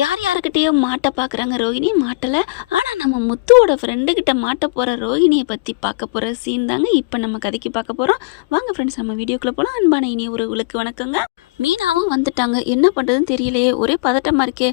யார் யாருக்கிட்டேயோ மாட்ட பார்க்குறாங்க ரோஹிணி மாட்டலை. ஆனால் நம்ம முத்துவோட ஃப்ரெண்டுக்கிட்ட மாட்ட போகிற ரோஹிணியை பற்றி பார்க்க போகிற சீன் தாங்க இப்போ நம்ம கதைக்கு பார்க்க போகிறோம். வாங்க ஃப்ரெண்ட்ஸ், நம்ம வீடியோக்குள்ளே போகலாம். அன்பான இனி உறவுகளுக்கு வணக்கங்க. மீனாவும் வந்துட்டாங்க. என்ன பண்ணுறதுன்னு தெரியலையே, ஒரே பதட்டமாக இருக்கே.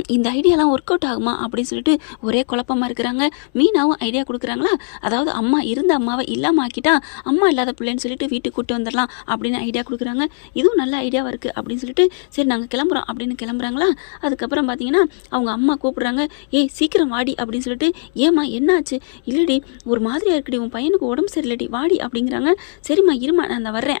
இந்த ஐடியாலாம் ஒர்க் அவுட் ஆகுமா அப்படின்னு சொல்லிட்டு ஒரே குழப்பமாக இருக்கிறாங்க. மீனாவும் ஐடியா கொடுக்குறாங்களா, அதாவது அம்மா இருந்த அம்மாவை இல்லாமல் ஆக்கிட்டா அம்மா இல்லாத பிள்ளைன்னு சொல்லிட்டு வீட்டுக்கு கூட்டு வந்துடலாம் அப்படின்னு ஐடியா கொடுக்குறாங்க. இதுவும் நல்ல ஐடியாவாக இருக்குது அப்படின்னு சொல்லிட்டு சரி நாங்கள் கிளம்புறோம் அப்படின்னு கிளம்புறாங்களா. அதுக்கப்புறம் பார்த்தீங்கன்னா அவங்க அம்மா கூப்பிடுறாங்க. ஏய் சீக்கிரம் வாடி அப்படின்னு சொல்லிட்டு. ஏம்மா என்னாச்சு? இல்லடி ஒரு மாதிரியாக இருக்குடி, உன் பையனுக்கு உடம்பு சரியில்லடி, வாடி அப்படிங்கிறாங்க. சரிம்மா இருமா நான் வர்றேன்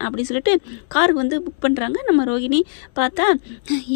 அப்படின்னு சொல்லிட்டு கார் வந்து புக் பண்ணுறாங்க. நம்ம ரோஹிணி பார்த்தா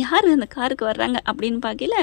யார் அந்த காருக்கு வர்றாங்க அப்படின்னு பார்க்கல,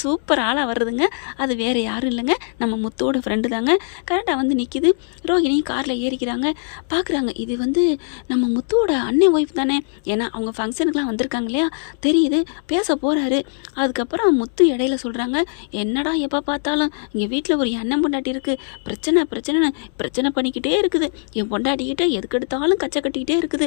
சூப்பர் ஆளாக வருதுங்க. அது வேறு யாரும் இல்லைங்க, நம்ம முத்தோட ஃப்ரெண்டு தாங்க. கரெக்டாக வந்து நிற்கிது. ரோஹிணி காரில் ஏறிக்கிறாங்க. பார்க்குறாங்க இது வந்து நம்ம முத்துவோட அண்ணன் ஒய்ஃப் தானே, ஏன்னா அவங்க ஃபங்க்ஷனுக்குலாம் வந்திருக்காங்க இல்லையா, தெரியுது. பேச போகிறாரு. அதுக்கப்புறம் முத்து இடையில சொல்கிறாங்க, என்னடா எப்போ பார்த்தாலும் இங்கே வீட்டில் ஒரு அண்ணன் பொண்டாட்டி இருக்குது, பிரச்சனை பண்ணிக்கிட்டே இருக்குது. என் பொண்டாட்டிக்கிட்ட எதுக்கு எடுத்தாலும் கச்சை கட்டிக்கிட்டே இருக்குது,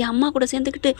என் அம்மா கூட சேர்ந்துக்கிட்டு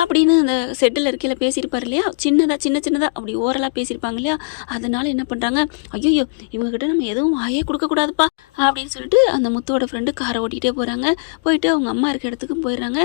அப்படின்னு அந்த செட்டில் இருக்கையில் பேசியிருப்பார் இல்லையா, சின்னதாக அப்படி ஓரலாக பேசியிருப்பாங்க இல்லையா. அதனால என்ன பண்ணுறாங்க, ஐயோ இவங்ககிட்ட நம்ம எதுவும் வாயே கொடுக்கக்கூடாதுப்பா அப்படின்னு சொல்லிட்டு அந்த முத்துவோட ஃப்ரெண்டு காரை ஓட்டிகிட்டே போகிறாங்க. போயிட்டு அவங்க அம்மா இருக்க இடத்துக்கு போயிடுறாங்க.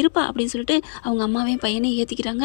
இருப்பா அப்படின்னு சொல்லிட்டு அவங்க அம்மாவையும் பையனையும் ஏற்றிக்கிறாங்க.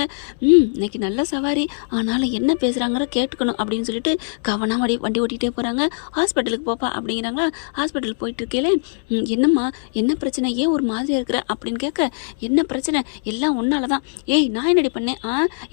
இன்னைக்கு நல்ல சவாரி, ஆனாலும் என்ன பேசுகிறாங்கிற கேட்டுக்கணும் அப்படின்னு சொல்லிட்டு கவனம் வண்டி ஓட்டிகிட்டே போகிறாங்க. ஹாஸ்பிட்டலுக்கு போப்பா அப்படிங்கிறாங்களா. ஹாஸ்பிட்டலுக்கு போயிட்டு இருக்கேலே, என்னம்மா என்ன பிரச்சனை, ஏன் ஒரு மாதிரியாக இருக்கிற அப்படின்னு கேட்க, என்ன பிரச்சனை எல்லாம் ஒன்றால தான். ஏய் நான் என்னடி பண்ணேன்,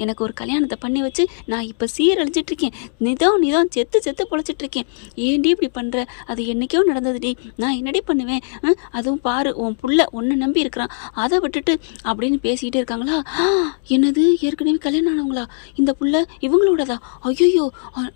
எனக்கு ஒரு கல்யாணத்தை பண்ணி வச்சு நான் இப்போ சீரழிச்சிட்ருக்கேன், நிதம் செத்து பொழைச்சிட்ருக்கேன், ஏன்டி இப்படி பண்ணுற, அது என்றைக்கோ நடந்ததுடி, நான் என்னடி பண்ணுவேன், அதுவும் பாரு உன் புள்ள ஒன்று நம்பி இருக்கிறான், அதை விட்டுட்டு அப்படின்னு பேசிக்கிட்டே இருக்காங்களா. என்னது ஏற்கனவே கல்யாணம் ஆனவங்களா இந்த புள்ள, இவங்களோடதா, ஐயோ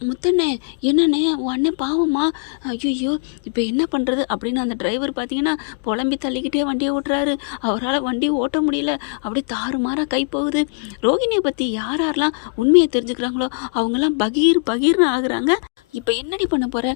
முத்தண்ணே என்னண்ணே உன் அண்ணன் பாவமா, ஐயோ இப்போ என்ன பண்ணுறது அப்படின்னு அந்த டிரைவர் பார்த்தீங்கன்னா புலம்பி தள்ளிக்கிட்டே வண்டியை ஓட்டுறாரு. அவரால் வண்டி ஓட்ட முடியல, அப்படி தாறுமாறாக கை போகுது. ரோகிணியை பற்றி யாரெல்லாம் உண்மையை தெரிஞ்சுக்கிறாங்களோ அவங்கெல்லாம் பகீர்னு ஆகுறாங்க. இப்போ என்னடி பண்ண போகிற?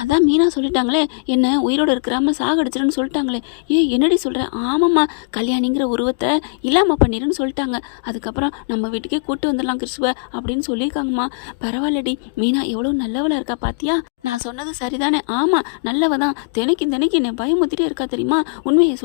அதான் மீனா சொல்லிட்டாங்களே, என்ன உயிரோடு இருக்கிறாம சாகடிச்சிருன்னு சொல்லிட்டாங்களே. என்னடி சொல்கிற? ஆமாம்மா, கல்யாணிங்கிற உருவத்தை இல்லாமல் பண்ணிடுன்னு சொல்லிட்டாங்க. அதுக்கப்புறம் நம்ம வீட்டுக்கே கூட்டு வந்துடலாம் கிறிஸ்துவ அப்படின்னு சொல்லியிருக்காங்கம்மா. பரவாயில்லடி, மீனா எவ்வளோ நல்லவளாக இருக்கா பாத்தியா, நான் சொன்னது சரிதானே? ஆமாம் நல்லவ தான், தினைக்கு என்னை பயமுத்திட்டே இருக்கா தெரியுமா, உண்மையை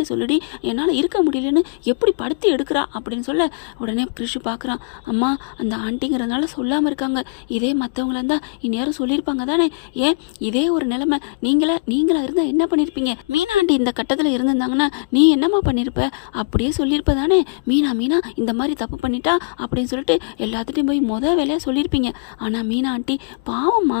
சொல்லுடி என்னால் இருக்க முடியலன்னு எப்படி படுத்தி எடுக்கிறா அப்படின்னு சொல்ல, உடனே கிறிஷு பார்க்குறான். அம்மா அந்த ஆண்டிங்கிறதுனால சொல்லாமல் இருக்காங்க, இதே மற்றவங்களா இருந்தால் இந்நேரம் சொல்லியிருப்பாங்க தானே. ஏன் இதே ஒரு நிலைமை நீங்களா இருந்தால் என்ன பண்ணியிருப்பீங்க? மீனா ஆண்டி இந்த கட்டத்தில் இருந்திருந்தாங்கன்னா நீ என்னம்மா பண்ணியிருப்ப, அப்படியே சொல்லியிருப்ப தானே. மீனா இந்த மாதிரி தப்பு பண்ணிட்டா அப்படின்னு சொல்லிட்டு எல்லாத்துட்டையும் போய் வேலையாக சொல்லியிருப்பீங்க. ஆனால் மீனா ஆண்டி பாவம்மா,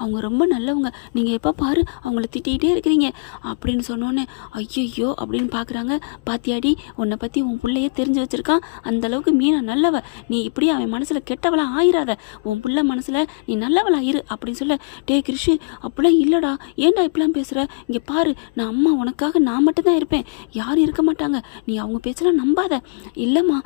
அவங்க ரொம்ப நல்லவங்க, நீங்கள் எப்போ பாரு அவங்கள திட்டிகிட்டே இருக்கிறீங்க அப்படின்னு சொன்னோன்னே ஐயோ அப்படின்னு பார்க்குறாங்க. பாத்தியாடி உன்னை பற்றி உன் பிள்ளையே தெரிஞ்சு வச்சுருக்கான், அந்தளவுக்கு மீனா நல்லவ, நீ இப்படி அவன் மனசில் கெட்டவளா ஆயிராத, உன் பிள்ளை மனசில் நீ நல்லவளா இரு அப்படின்னு சொல்ல, டே கிருஷி அப்படிலாம் இல்லைடா, ஏன்டா இப்படிலாம் பேசுகிற, இங்கே பாரு நான் அம்மா உனக்காக நான் மட்டும்தான் இருப்பேன், யாரும் இருக்க மாட்டாங்க, நீ அவங்க பேச்செல்லாம் நம்பாத. இல்லைம்மா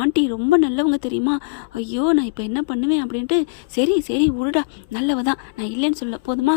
ஆண்டி ரொம்ப நல்லவங்க தெரியுமா, ஐயோ நான் இப்போ என்ன பண்ணுவேன் அப்படின்ட்டு. சரி விடுடா, நல்லவ தான், நான் இல்லைன்னு சொல்ல போதுமா.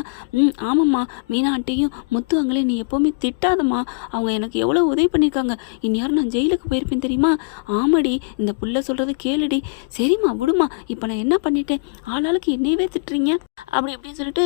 ஆமாம்மா, மீனா ஆண்டியும் முத்து அங்களையும் நீ எப்போவுமே திட்டாதம்மா, அவங்க எனக்கு எவ்வளோ உதவி பண்ணியிருக்காங்க, இந்நேரம் நான் ஜெயிலுக்கு போயிருப்பேன் தெரியுமா. ஆமாடி, இந்த புள்ள சொல்கிறது கேளுடி. சரிம்மா விடுமா, இப்போ நான் என்ன பண்ணிட்டேன், ஆளாளுக்கு என்னையவே திட்டுறீங்க அப்படி இப்படின்னு சொல்லிட்டு,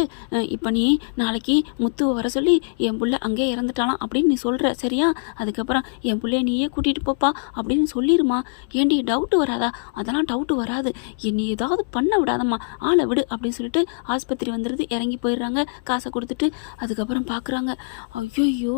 இப்போ நீ நாளைக்கு முத்துவை வர சொல்லி என் புள்ள அங்கேயே இறந்துட்டாலாம் அப்படின்னு நீ சொல்கிற சரியா, அதுக்கப்புறம் என் பிள்ளைய நீயே கூட்டிகிட்டு போப்பா அப்படின்னு சொல்லிடுமா. ஏண்டி டவுட்டு வராதா? அதெல்லாம் டவுட்டு வராது, என்னை ஏதாவது பண்ண விடாதம்மா, ஆளை விடு அப்படின்னு சொல்லிட்டு ஆஸ்பத்திரி வந்துடுது. இறங்கி போயிடுறாங்க காசை கொடுத்துட்டு. அதுக்கப்புறம் பார்க்குறாங்க, ஐயோ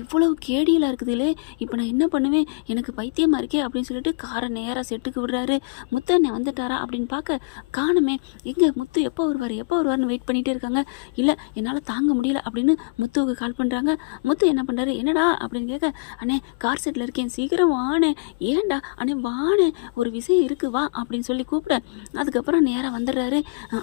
இவ்வளவு கேடியெல்லாம் இருக்குதுலே, இப்போ நான் என்ன பண்ணுவேன், எனக்கு பைத்தியமாக இருக்கே அப்படின்னு சொல்லிட்டு காரை நேராக செட்டுக்கு விடுறாரு. முத்து அண்ணன் வந்துட்டாரா அப்படின்னு பார்க்க காணுமே, எங்கே முத்து எப்போ வருவார்னு வெயிட் பண்ணிகிட்டே இருக்காங்க. இல்லை என்னால் தாங்க முடியல அப்படின்னு முத்துவுக்கு கால் பண்ணுறாங்க. முத்து என்ன பண்ணுறாரு, என்னடா அப்படின்னு கேட்க, அண்ணே கார் செட்டில் இருக்கேன், சீக்கிரம் வானே. ஏன்டா அண்ணே வானே, ஒரு விஷயம் இருக்குது வா அப்படின்னு சொல்லி கூப்பிட, அதுக்கப்புறம் நேராக வந்துடுறாரு.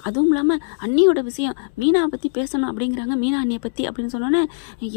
அதுவும் இல்லாமல் அண்ணியோட விஷயம் மீனாவை பற்றி பேசணும் அப்படிங்கிறாங்க. மீனா அண்ணியை பற்றி அப்படின்னு சொன்னோன்னே,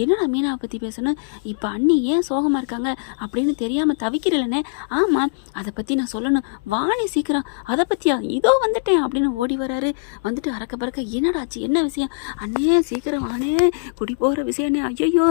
என்னடா மீனாவை பற்றி பேசணும், இப்போ அண்ணி ஏன் சோகமாக இருக்காங்க அப்படின்னு தெரியாமல் தவிக்கிறலண்ணே. ஆமாம் அதை பற்றி நான் சொல்லணும், வாணி சீக்கிரம், அதை பற்றியா, இதோ வந்துட்டேன் அப்படின்னு ஓடி வராரு. வந்துட்டு பார்த்துட்டு அறக்க பறக்க என்னடாச்சு என்ன விஷயம் அண்ணே சீக்கிரம் வானே குடி போகிற விஷயண்ணே ஐயோ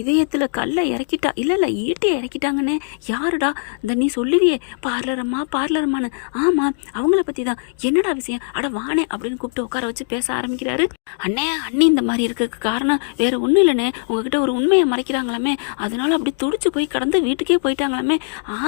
இதயத்தில் கல்லை இறக்கிட்டா இல்லை ஈட்டியை இறக்கிட்டாங்கண்ணே யாருடா இந்த நீ சொல்லுவியே பார்லரம்மான்னு ஆமாம் அவங்கள பற்றி தான் என்னடா விஷயம் அட வானே அப்படின்னு கூப்பிட்டு உட்கார வச்சு பேச ஆரம்பிக்கிறாரு. அண்ணி இந்த மாதிரி இருக்க காரணம் வேற ஒன்றும் இல்லைண்ணே உங்ககிட்ட ஒரு உண்மையை மறைக்கிறாங்களாமே அதனால அப்படி துடிச்சு போய் கடந்து வீட்டுக்கே போயிட்டாங்களாமே.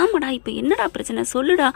ஆமாடா இப்போ என்னடா பிரச்சனை சொல்லுடா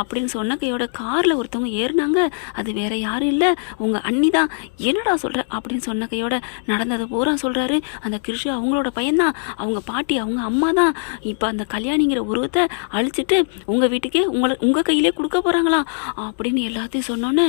அப்படின்னு சொன்ன கையோட காரில் ஒருத்தவங்க ஏறினாங்க அது வேற யாரும் இல்லை உங்கள் அண்ணி தான். என்னடா சொல்கிற அப்படின்னு சொன்ன கையோட நடந்ததை பூரா சொல்கிறாரு. அந்த கிருஷி அவங்களோட பையன்தான் அவங்க பாட்டி அவங்க அம்மா தான் இப்போ அந்த கல்யாணிங்கிற உருவத்தை அழிச்சிட்டு உங்கள் வீட்டுக்கே உங்கள் கையிலே கொடுக்க போகிறாங்களா அப்படின்னு எல்லாத்தையும் சொன்னோன்னே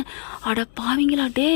அட பாவிங்களா டே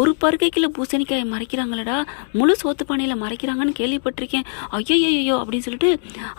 ஒரு பருக்கைக்குள்ள பூசணிக்காயை மறைக்கிறாங்களடா முழு சோத்து பானையில் மறைக்கிறாங்கன்னு கேள்விப்பட்டிருக்கேன் ஐயோ அப்படின்னு சொல்லிட்டு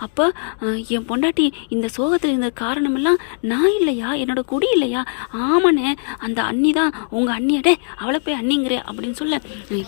அப்போ என் பொண்டாட்டி இந்த சோகத்தில் இருந்த காரணமெல்லாம் நான் இல்லையா என்னோட குடி இல்லையா ஆமாண்ணே அந்த அண்ணி தான் உங்கள் அண்ணியடே அவளை போய் அண்ணிங்கிறே அப்படின்னு சொல்ல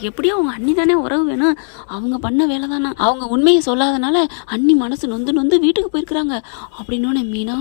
எப்படியோ உங்கள் அண்ணி தானே உறவு வேணும் அவங்க பண்ண வேலை தானே அவங்க உண்மையை சொல்லாதனால அண்ணி மனசு நொந்து வீட்டுக்கு போயிருக்கிறாங்க அப்படின்னோடனே மீனா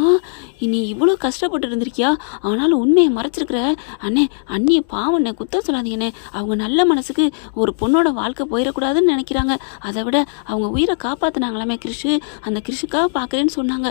நீ இவ்வளோ கஷ்டப்பட்டு இருந்திருக்கியா ஆனாலும் உண்மையை மறைச்சிருக்கிற அண்ணே அண்ணியை பாவண்ணே குத்தம் சொல்லாதீங்கண்ணே அவங்க நல்ல மனசுக்கு ஒரு பொண்ணோட வாழ்க்கை போயிடக்கூடாதுன்னு நினைக்கிறாங்க அதை விட அவங்க உயிரை காப்பாற்றினாங்களாமே கிருஷு அந்த கிருஷுக்காக பார்க்குறேன்னு சொன்னாங்க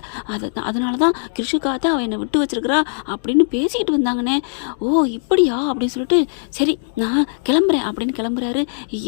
அதனால தான் கிருஷுக்காக தான் அவன் என்னை விட்டு வச்சிருக்கிறா அப்படின்னு பேசிக்கிட்டு வந்தாங்கண்ணே. ஓ இப்படியா அப்படின்னு சொல்லிட்டு சரி நான் கிளம்புறேன் அப்படின்னு கிளம்புறாரு.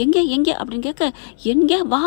எங்கே அப்படின்னு கேட்க எங்கே வா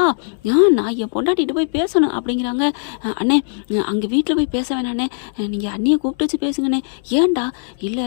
நான் என் பொண்டாட்டிட்டு போய் பேசணும் அப்படிங்கிறாங்க. அண்ணே அங்கே வீட்டில் போய் பேச வேணாண்ணே நீங்கள் அண்ணியை கூப்பிட்டு வச்சு பேசுங்கண்ணே. ஏன்டா இல்லை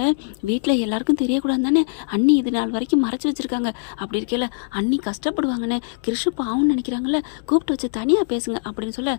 வீட்டில் எல்லாருக்கும் தெரியக்கூடாது தானே அண்ணி இது நாள் வரைக்கும் மறைச்சி வச்சுருக்காங்க அப்படி இருக்கல அண்ணி கஷ்டப்படுவாங்கண்ணே கிருஷு பாவம்னு நினைக்கிறாங்களே கூப்பிட்டு வச்சு தனியாக பேசுங்க அப்படின்னு சொல்ல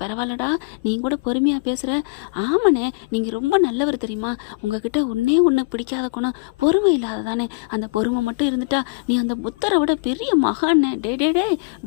பரவாயில்லடா நீங்கள் கூட பொறுமையாக பேசுகிற ஆமாண்ணே நீங்கள் ரொம்ப நல்லவர் தெரியுமா உங்ககிட்ட ஒன்று பிடிக்காத குணம் பொறுமை இல்லாத தானே அந்த பொறுமை மட்டும் இருந்துட்டா நீ அந்த புத்தரை விட பெரிய மகாண்ணே டே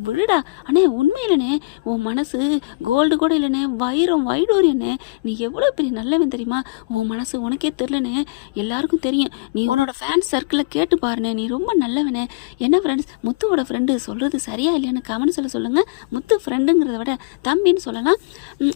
விடுடா அண்ணே உண்மையிலண்ணே உன் மனசு கோல்டு கூட இல்லைண்ணே வைடூரியண்ணே நீ எவ்வளோ பெரிய நல்லவன் தெரியுமா உன் மனசு உனக்கே தெரிலனே எல்லாருக்கும் தெரியும் நீ உன்னோட ஃபேன்ஸ் சர்க்கிளில் கேட்டு பாருண்ணே நீ ரொம்ப நல்லவனே. என்ன ஃப்ரெண்ட்ஸ் முத்துவோட ஃப்ரெண்டு சொல்கிறது சரியா இல்லையான்னு கமெண்ட்ஸில் சொல்லுங்கள். முத்து ஃப்ரெண்டுங்கிறத விட தம்பின்னு சொல்லலாம்.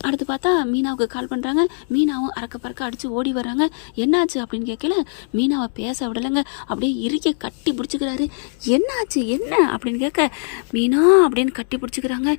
அடுத்து பார்த்தா மீனாவுக்கு கால் பண்ணுறாங்க. மீனாவும் அறக்க பறக்க அடித்து ஓடி வர்றாங்க. என்னாச்சு அப்படின்னு கேட்கல மீனாவை பேச விடலைங்க அப்படியே இறுக்கி கட்டி பிடிச்சிக்கிறாரு. என்னாச்சு என்ன அப்படின்னு கேட்க மீனா அப்படின்னு கட்டி பிடிச்சிக்கிறாங்க.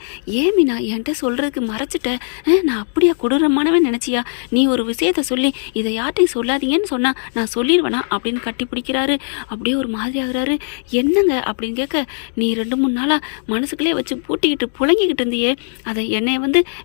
ஏன் மீனா என்கிட்ட சொல்கிறதுக்கு மறைச்சிட்ட நான் அப்படியா கொடூரமானவன் நினச்சியா நீ ஒரு விஷயத்த சொல்லி இதை யார்ட்டையும் சொல்லாதீங்கன்னு சொன்னால் நான் சொல்லிடுவேனா அப்படின்னு கட்டி பிடிக்கிறாரு. அப்படியே ஒரு மாதிரி ஆகுறாரு. என்னங்க அப்படின்னு கேட்க நீ 2-3 நாளாக மனசுக்குள்ளே வச்சு பூட்டிக்கிட்டு புழங்கிக்கிட்டு இருந்தியே அதை என்னை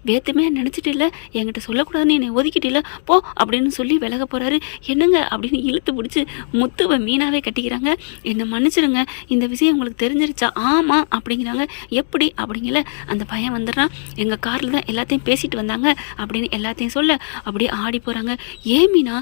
வேத்துமையாக நினச்சிட்டு இல்லை என்கிட்ட சொல்லக்கூடாதுன்னு என்னை ஒதுக்கிட்டில்ல போ அப்படின்னு சொல்லி விலக போகிறாரு. என்னங்க அப்படின்னு இழுத்து பிடிச்சி முத்துவை மீனாவே கட்டிக்கிறாங்க. என்னை மன்னிச்சிடுங்க இந்த விஷயம் உங்களுக்கு தெரிஞ்சிருச்சா ஆமாம் அப்படிங்கிறாங்க. எப்படி அப்படிங்கல அந்த பையன் வந்துடுறான் எங்கள் காரில் தான் எல்லாத்தையும் பேசிட்டு வந்தாங்க அப்படின்னு எல்லாத்தையும் சொல்ல அப்படியே ஆடி போகிறாங்க. ஏன் மீனா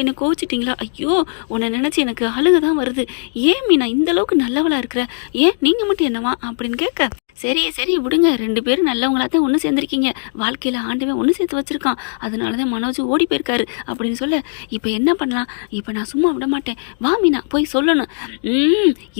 என்னை கோவிச்சிட்டிங்களா ஐயோ உன்னை நினச்சி எனக்கு அழுக தான் வருது. ஏன் மீனா இந்த அளவுக்கு நல்லவளாக இருக்கிற ஏன் நீங்கள் மட்டும் என்னவா அப்படின்னு கேட்க சரி விடுங்க 2 பேரும் நல்லவங்களா தான் ஒன்று சேர்ந்துருக்கீங்க வாழ்க்கையில் ஆண்டவன் ஒன்று சேர்த்து வச்சுருக்கான் அதனால தான் மனோஜ் ஓடி போயிருக்காரு அப்படின்னு சொல்ல இப்போ என்ன பண்ணலாம் இப்போ நான் சும்மா விட மாட்டேன் வா மீனா போய் சொல்லணும்.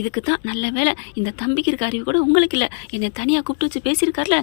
இதுக்கு தான் நல்ல வேலை இந்த தம்பிக்கு இருக்க அறிவு கூட உங்களுக்கு இல்லை என்னை தனியாக கூப்பிட்டு வச்சு பேசியிருக்கார்ல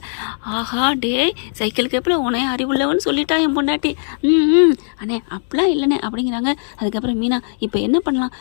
ஆஹா டே சைக்கிளுக்கு எப்போ உனே அறிவுள்ளவன்னு சொல்லிட்டா என் பொண்டாட்டி அண்ணே அப்படிலாம் இல்லைண்ணே அப்படிங்கிறாங்க. அதுக்கப்புறம் மீனா இப்போ என்ன பண்ணலாம்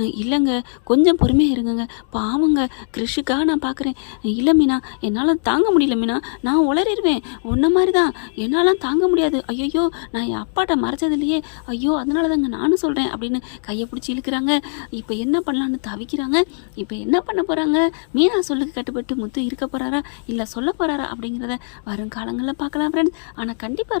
இல்லைங்க கொஞ்சம் பொறுமையாக இருங்கங்க பாவங்க கிருஷிக்காக நான் பார்க்குறேன். இல்லை மீனா என்னால் தாங்க முடியல மீனா நான் உளறிடுவேன் உன்ன மாதிரி தான் என்னாலாம் தாங்க முடியாது ஐயோ நான் என் அப்பாட்ட மறைச்சது இல்லையே ஐயோ அதனால தாங்க நானும் சொல்கிறேன் அப்படின்னு கையை பிடிச்சி இழுக்கிறாங்க. இப்போ என்ன பண்ணலான்னு தவிக்கிறாங்க. இப்போ என்ன பண்ண போகிறாங்க மீனா சொல்லுக்கு கட்டுப்பட்டு முத்து இருக்க போகிறாரா இல்லை சொல்ல போகிறாரா அப்படிங்கிறத வரும் காலங்களில் பார்க்கலாம் ஃப்ரெண்ட்ஸ். ஆனால் கண்டிப்பாக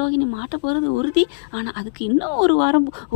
ரோஹிணி மாட்ட போகிறது உறுதி. ஆனால் அதுக்கு இன்னும்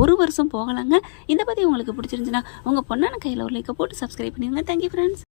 ஒரு வருஷம் போகலாங்க. இதை பற்றி உங்களுக்கு பிடிச்சிருந்துச்சுன்னா உங்கள் பொண்ணான கையில் ஒரு லைக்கை போட்டு சப்ஸ்கிரைப் பண்ணிடுங்க. Thank you friends.